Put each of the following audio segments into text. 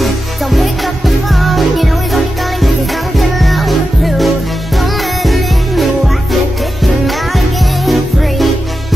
Don't pick up the phone, you know he's only calling 'cause he's drunk and alone too. Don't let him in, no, I can't pick him out again free.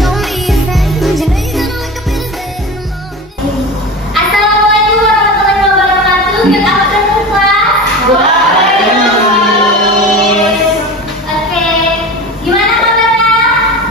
Don't be afraid, you know you're gonna wake up in his bed in the morning. Assalamualaikum warahmatullahi wabarakatuh. Kita akan kelas. Oke, gimana kabarnya?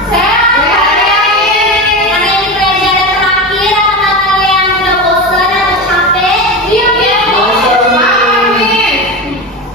Sehat. Karena ini pelajaran terakhir, apakah kalian udah bosan atau capek? Iya.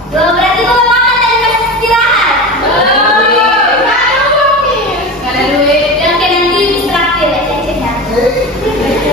Loh, berarti gue makan dan kasih istirahat. Ada duit. Oke, nanti traktir ya.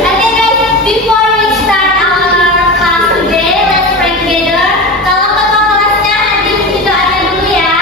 Oke guys, before we start our class today, let's pray together. Kalau ketua kelasnya nanti kita ada dulu ya.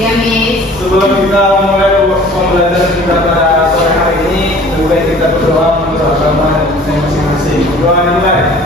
Ya, Miss. Sebelum kita memulai pembelajaran kita pada sore hari ini, lebih baik kita berdoa menurut agama masing-masing. Doa dimulai.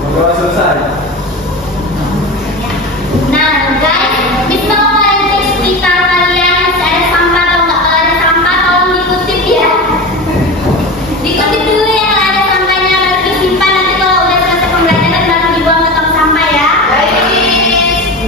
Berdoa selesai. Nah guys, Miss mau kalian cek sekitar kalian masih ada sampah atau nggak? Kalau ada sampah tolong dikutip ya. Dikutip dulu ya kalau ada sampahnya, baru disimpan, nanti kalau udah selesai pembelajaran baru dibuang ke tong sampah ya.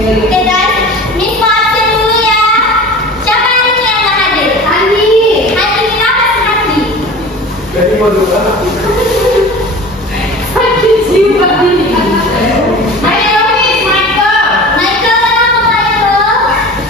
Oke guys, Miss mau absen dulu ya. Siapa hari ini yang nggak hadir? Andi. Andi kenapa sih Andi? Jadi mau doa. Sakit jiwa ini. Ayo, Miss, Michael. Michael, kenapa Michael?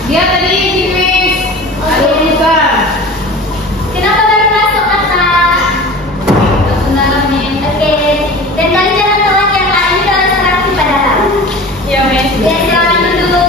Dia tadi izin, Miss. Oh, Ada iya. urusan. Kenapa baru masuk kakak? Benar, Miss. Oke, dan kalian jangan telat ya kak, ini kalau interaksi padahal. Ya, Miss. Ya, silakan dulu.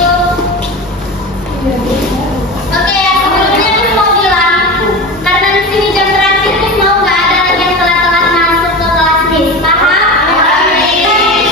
Oke, sebelumnya Miss mau bilang, karena di sini jam terakhir, Miss mau nggak ada lagi yang telat-telat masuk ke kelas Miss, paham?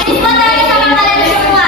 Miss mau tanya sama kalian semua,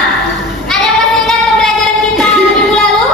ada yang masih ingat pembelajaran kita minggu lalu?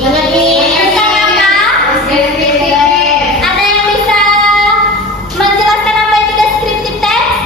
Ingat Miss. Tentang apa? Ada yang bisa menjelaskan apa itu descriptive text?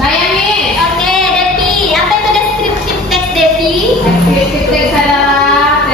Saya, Miss. Oke, Devi, apa itu descriptive text, Devi? Deskripsi teks adalah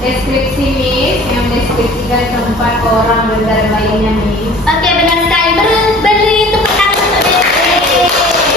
deskripsi, Miss, yang mendeskripsikan tempat, orang, benda, dan lainnya, Miss. Oke, benar sekali. Beri tepuk tangan untuk Devi.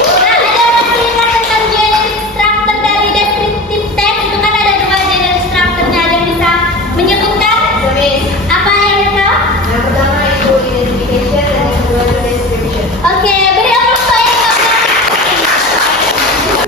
Nah, ada yang masih ingat tentang generic structure dari descriptive text? Itu kan ada dua generic structure-nya, ada yang bisa menyebutkan? Apa yang itu? Yang pertama itu identification dan yang kedua itu description. Oke, beri applause untuk yang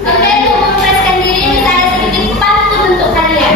Oke, untuk mempersiapkan diri, Miss ada sedikit pantun untuk kalian.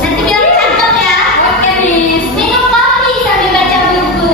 Nanti biar cakep ya. Oke, Miss. Minum kopi sambil baca buku.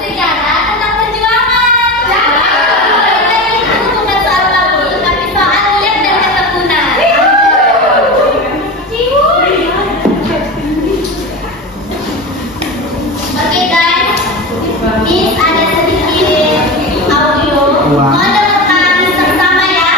Sejarah tentang perjuangan. Kita itu bukan soal lagu, tapi soal lihat dan ketekunan. Oke guys, Miss ada sedikit audio. Mohon dengarkan bersama ya.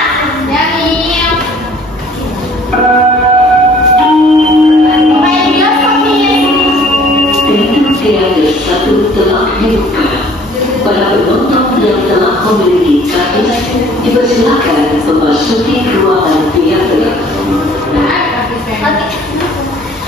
Ya, Miss. Main bioskop Miss. Instruksi satu telah dibuka. Para penonton yang telah memiliki kartu dipersilakan memasuki ruangan teater. Oke.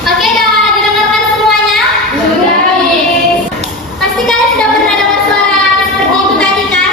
Oke, dah didengarkan semuanya? Sudah, Miss. Pasti kalian sudah pernah dengar suara seperti itu tadi kan?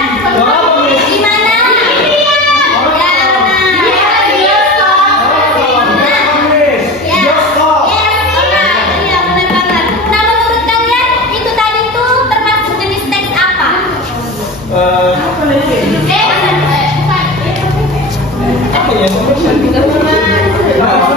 Di mana? Ya, nah. Iya, benar banget. Nah, menurut kalian itu tadi tuh termasuk jenis teks apa? Apa nih? Apa ya?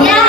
Ya,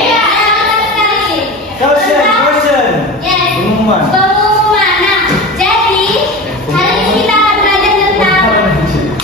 iya, benar sekali. Question. Yes. Pengumuman. Pengumuman. Nah, jadi hari ini kita akan belajar tentang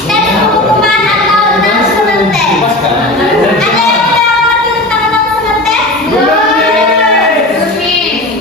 teks pengumuman atau announcement text. Ada yang udah ngerti tentang announcement text?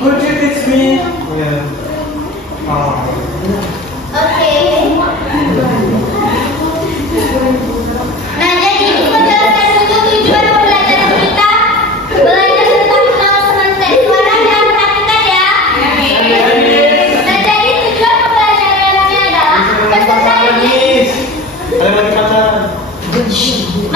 Could you teach me? Yeah. Oke. Nah, jadi ini menjelaskan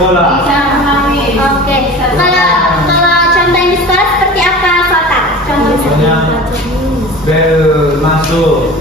Sekolah. Bisa memahami. Oke. Kalau contohnya di sekolah seperti apa, Kota? Contohnya bel masuk.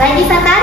Lagi, Satar?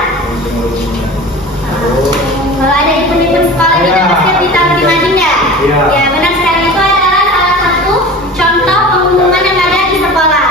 Kalau ada event-event sekolah kita pasti ditaruh di mading ya? Iya. Ya, benar sekali. Itu adalah salah satu contoh pengumuman yang ada di sekolah.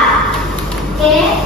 Oke.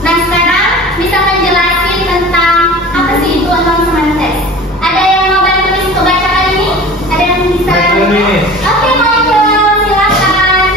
Nah, sekarang bisa menjelaskan tentang apa sih itu announcement test. Ada yang mau bantu untuk baca kali ini? Ada yang bisa? Oke, Michael, silakan.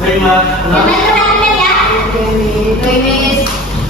Baiklah, Yang lain perhatikan ya. Klinis.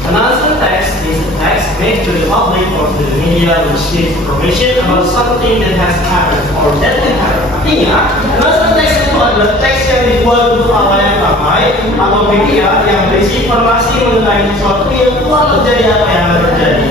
announcement text is a text made to the public or to the media which gives information about something that has happened or that can happen. Artinya, announcement text itu adalah teks yang dibuat untuk halayak ramai atau media yang berisi informasi mengenai sesuatu yang telah terjadi atau yang akan terjadi.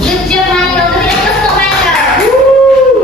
Good job, Michael. Beri aplaus untuk Michael.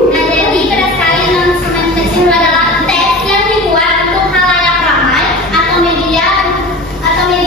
Nah, jadi benar sekali announcement text itu adalah teks yang dibuat untuk halayak ramai atau media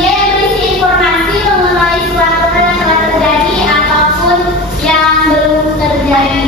yang berisi informasi mengenai suatu hal yang telah terjadi ataupun yang belum terjadi.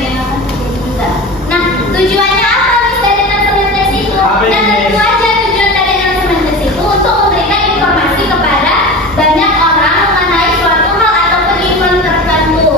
Nah, tujuannya apa nih dari announcement text itu? Apa Dan ini? tentu saja tujuan dari announcement text itu untuk memberikan informasi kepada banyak orang mengenai suatu hal ataupun event tertentu.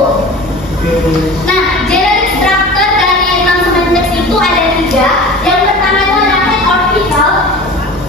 Nah, generic structure dari announcement text itu ada 3. Yang pertama itu ada head article,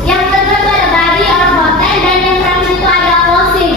yang kedua itu ada body or content, dan yang terakhir itu ada closing.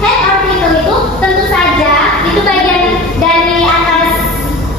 Head article itu tentu saja itu bagian dari atas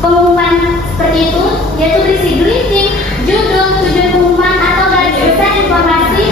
pengumuman seperti itu, yaitu berisi greeting, judul, tujuan pengumuman atau garis besar informasi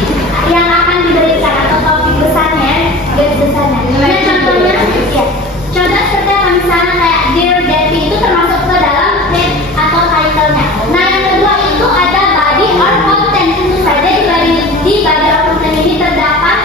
yang akan diberikan atau topik besarnya, garis besarnya. Nah, contohnya, ya, contoh seperti apa misalnya kayak Dear Debbie itu termasuk ke dalam head atau title-nya. Nah, yang kedua itu ada body or content. Tentu saja di body or content ini terdapat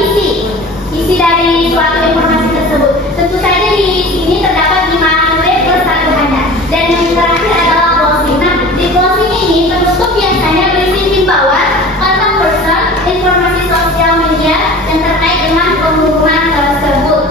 isi dari suatu informasi tersebut. Tentu saja di sini terdapat 5 nilai plus 1 hanya. Dan yang terakhir adalah closing. Nah, di closing ini penutup biasanya berisi himbauan, contact person, informasi sosial media yang terkait dengan pengumuman tersebut.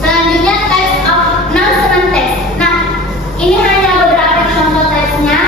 Selanjutnya types of announcement text. Nah, ini hanya beberapa contoh teksnya,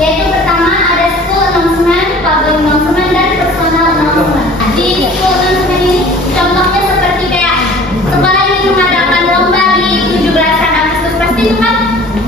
yaitu pertama ada school announcement, public announcement, dan personal announcement. Di school announcement ini contohnya seperti kayak sekolah ini mengadakan lomba di 17 Agustus, pasti itu kan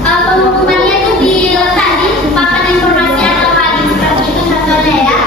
pengumumannya itu diletak di papan informasi atau hadis seperti itu contohnya ya.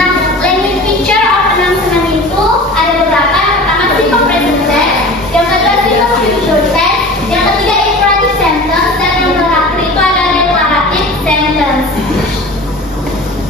Nah, language feature of announcement itu ada beberapa. Yang pertama simple present tense, yang kedua simple future tense, yang ketiga imperative sentence, dan yang terakhir itu ada declarative sentence.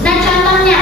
Nah, contohnya,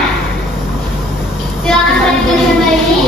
silakan perhatikan contoh ini.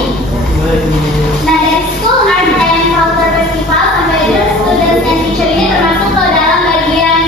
Nah, dari School Art and Culture Festival sampai dengan Students and Teacher ini termasuk ke dalam bagian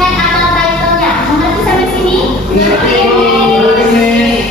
head atau title-nya. Mengerti sampai sini?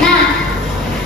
Nah,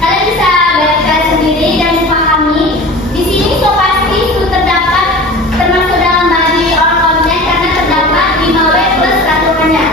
kalian bisa baca sendiri dan dipahami. Di sini so pasti itu terdapat termasuk dalam body or content karena terdapat 5W plus peraturannya.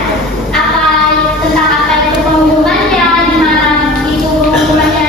Tentang apa itu pengumumannya, di mana itu pengumumannya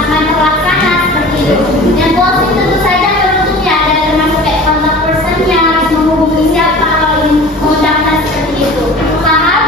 akan terlaksana seperti itu. Yang closing tentu saja penutupnya ada termasuk kayak contact person-nya, harus menghubungi siapa kalau ingin mendaftar seperti itu. Paham?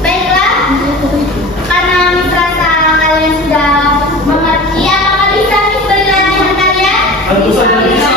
Baiklah, karena merasa kalian sudah mengerti, apakah bisa beri latihan kalian? Tentu saja bisa.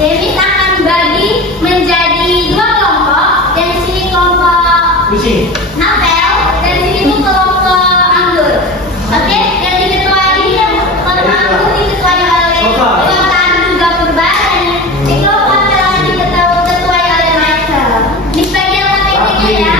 Oke, kita akan bagi menjadi 2 kelompok. Yang di sini kelompok Pusing. apel, dan di sini tuh kelompok anggur. Oke, yang diketuai ini kan kelompok anggur diketuai oleh kelompok juga Purba, dan di kelompok apel yang diketuai oleh Michael. Di bagian tekniknya ya.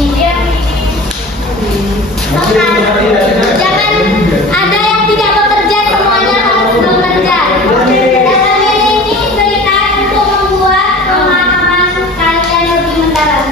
Nih dia. Jangan ada yang tidak bekerja, semuanya harus bekerja. Dan kalian ini berikan untuk membuat pemahaman kalian lebih mendalam.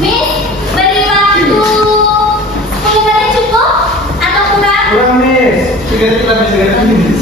Miss, beri waktu 10 menit cukup atau kurang? Kurang nih. Sigaret lagi. 5 menit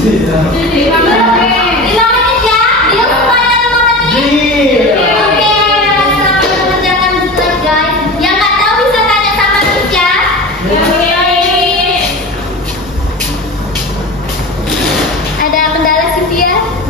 ya? Deal semuanya 5 menit? Oke, selamat mengerjakan tugas guys.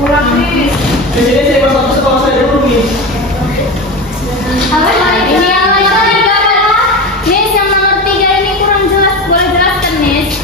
kurang nih. Di sini saya masuk sekolah saya dulu nih. Apa ini yang nomor 3? Miss, yang nomor 3 ini kurang jelas. Boleh jelaskan, Miss?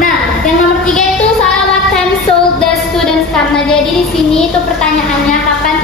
Nah, yang nomor 3 itu soal what time should the students come. Nah, jadi di sini itu pertanyaannya kapan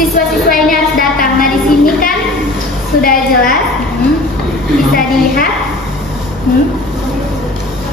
siswa-siswa ini harus datang. Nah, di sini kan sudah jelas, bisa dilihat.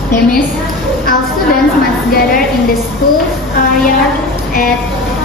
Okay, Miss. All students must gather in the school area at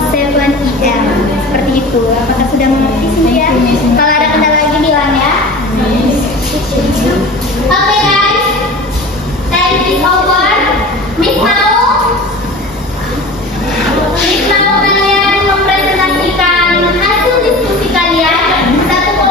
7 PM. Seperti itu. Apakah sudah mengerti, Cynthia? Kalau ada kendala lagi bilang ya. Oke, guys. Time is over. Miss mau kalian mempresentasikan hasil diskusi kalian. Satu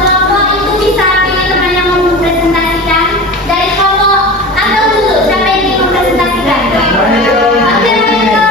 kelompok itu bisa pilih teman yang mau mempresentasikan. Dari kelompok ambil dulu siapa yang ingin mempresentasikan. Oke, Michael.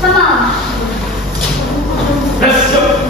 Come on. Let's go.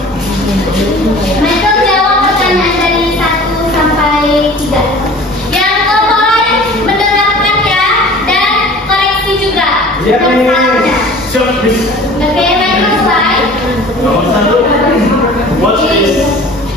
Michael jawab pertanyaan dari 1 sampai 3. Yang kelompok lain mendengarkan ya dan koreksi juga. Ya, Salahnya. siap, Miss. Oke, Michael mulai. Nomor 1. What is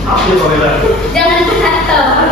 aktif oleh? Jangan kacau.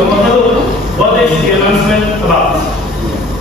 Nomor 2. What is the announcement about?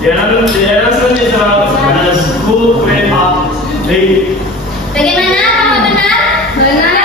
The announcement is about the school grade up late. Bagaimana? Apa benar? Benar.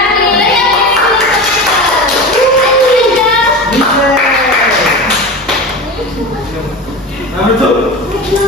Number 2.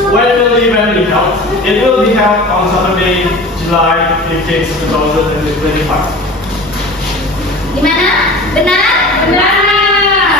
When will the event be held? It will be held on Saturday, July 15, 2025. Gimana? Benar? Benar.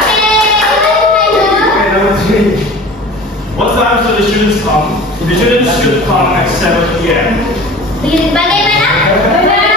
Okay, number 3. What time should the students come? The students should come at 7 p.m. Bagaimana? Benar.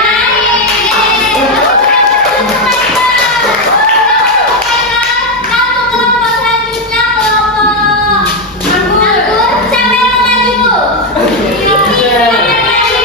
Kelompok selanjutnya kelompok anggur. Siapa yang maju?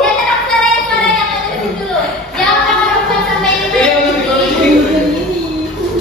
Ya, tenang, suara yang ada di situ. Jangan kamu sampai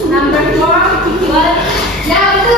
Number 4. Yang 2.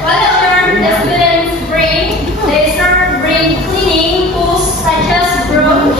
Whatever the students bring, they bring cleaning tools such as broom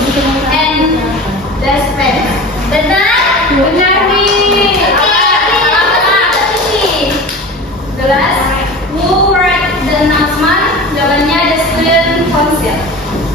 and dustpan. Benar? Benar nih. The last, who write the announcement? Jawabannya the student council.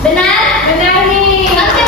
Benar? Benar nih. Oke,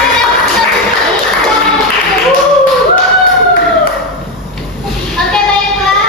Oke, baiklah.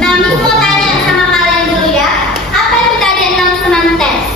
Nah, Miss mau tanya sama kalian dulu ya. Apa itu tadi announcement text?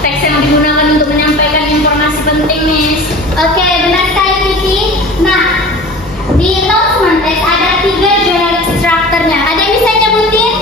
Teks yang digunakan untuk menyampaikan informasi penting, Miss. Oke, benar sekali, Titi. Nah, di announcement text ada 3 generic structure-nya. Ada yang bisa nyebutin?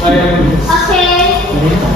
Oke.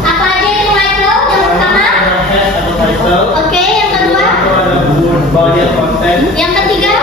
Apa aja itu, Michael? Yang pertama? Oke, yang kedua? Yang ketiga?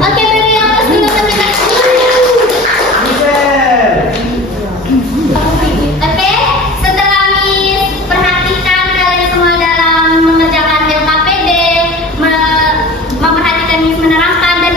Oke, beri yang plus dulu sampai tadi. Oke, setelah Miss perhatikan kalian semua dalam mengerjakan LKPD, memperhatikan Miss menerangkan dan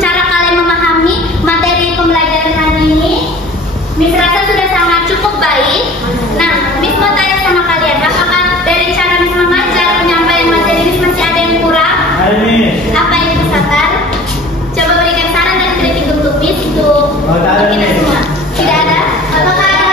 cara kalian memahami materi pembelajaran hari ini, Miss rasa sudah sangat cukup baik. Nah, Miss mau tanya sama kalian, apakah dari cara Miss mengajar penyampaian materi Miss masih ada yang kurang? Apa yang kesalahan? Coba berikan saran dan kritik untuk Miss untuk kita semua. Tidak ada? Apakah ada?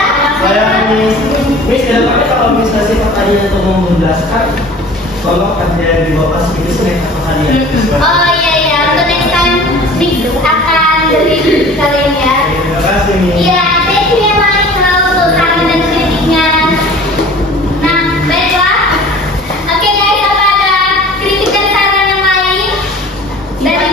Miss, kedepannya kalau Miss kasih pertanyaan untuk menjelaskan, tolong ada di bawah sedikit sebagai pertanyaan. Oh iya,